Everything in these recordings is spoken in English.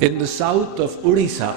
In the south of Odisha,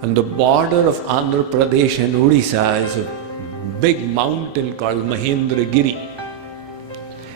on the border of Andhra Pradesh and Odisha, is a big mountain called Mahendragiri.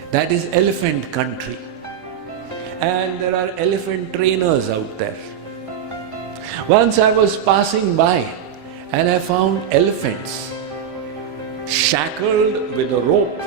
That is elephant country. And there are elephant trainers out there. Once I was passing by and I found elephants shackled with a rope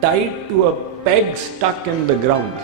tied to a peg stuck in the ground.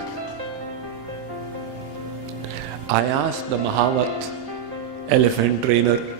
I asked the Mahavat elephant trainer,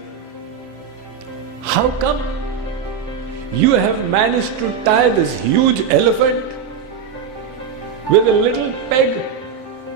how come you have managed to tie this huge elephant with a little peg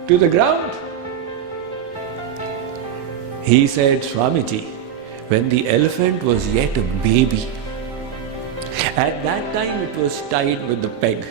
to the ground? He said, Swamiji, when the elephant was yet a baby, at that time it was tied with the peg.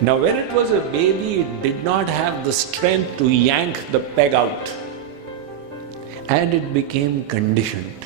Now when it was a baby, it did not have the strength to yank the peg out, and it became conditioned.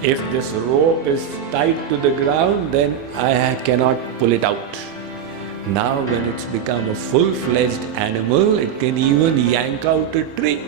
If this rope is tied to the ground, then I cannot pull it out. Now when it's become a full-fledged animal, it can even yank out a tree,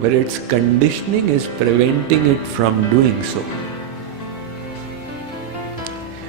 but its conditioning is preventing it from doing so.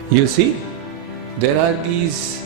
You see, there are these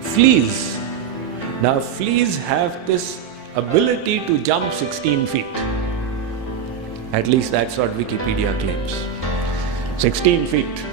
fleas. Now fleas have this ability to jump 16 feet. At least that's what Wikipedia claims. 16 feet.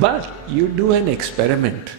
But you do an experiment.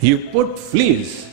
You put fleas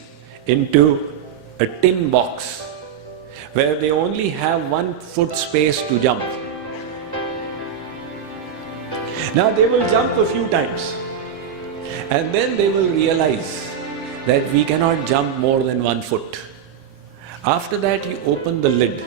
into a tin box where they only have 1 foot space to jump. Now they will jump a few times, and then they will realize that we cannot jump more than 1 foot. After that, you open the lid.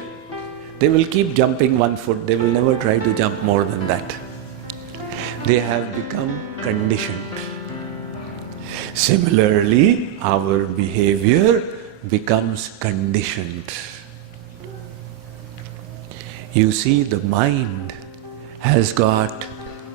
They will keep jumping 1 foot. They will never try to jump more than that. They have become conditioned. Similarly, our behavior becomes conditioned. You see, the mind has got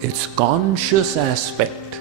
its conscious aspect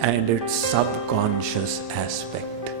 and its subconscious aspect.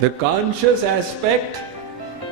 The conscious aspect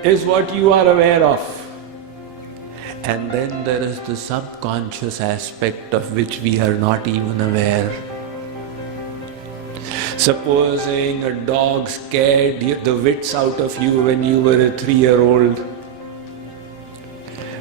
is what you are aware of, and then there is the subconscious aspect of which we are not even aware. Supposing a dog scared the wits out of you when you were a 3-year-old.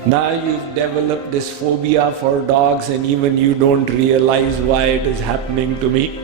Now you've developed this phobia for dogs, and even you don't realize why it is happening to me.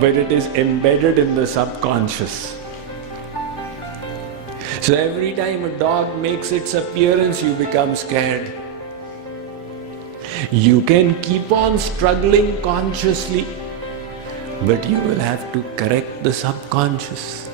But it is embedded in the subconscious. So every time a dog makes its appearance, you become scared. You can keep on struggling consciously, but you will have to correct the subconscious.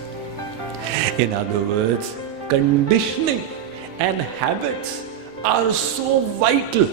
In other words, conditioning and habits are so vital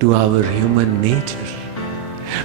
to our human nature.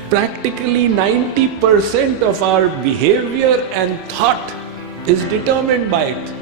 Practically 90% of our behavior and thought is determined by it.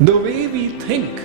The way we think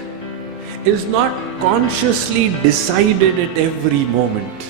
is not consciously decided at every moment.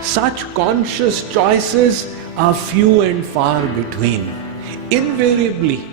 Such conscious choices are few and far between. Invariably,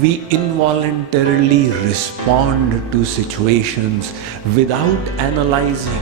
we involuntarily respond to situations without analyzing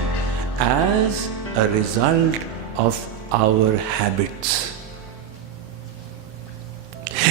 as a result of our habits.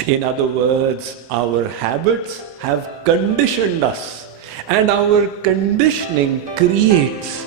In other words, our habits have conditioned us, and our conditioning creates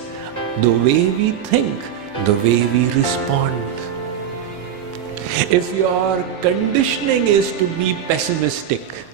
the way we think, the way we respond. If your conditioning is to be pessimistic,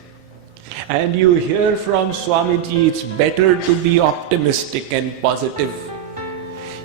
and you hear from Swamiji it's better to be optimistic and positive,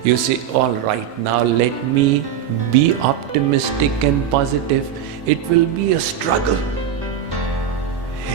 you say, all right, now let me be optimistic and positive. It will be a struggle.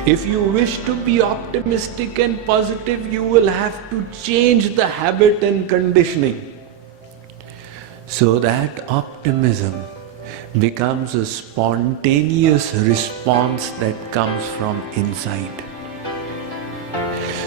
If you wish to be optimistic and positive, you will have to change the habit and conditioning so that optimism becomes a spontaneous response that comes from inside.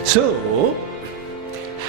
So,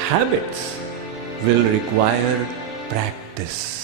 habits will require practice.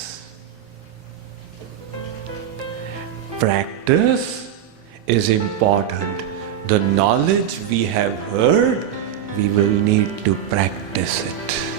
Practice is important. The knowledge we have heard, we will need to practice it.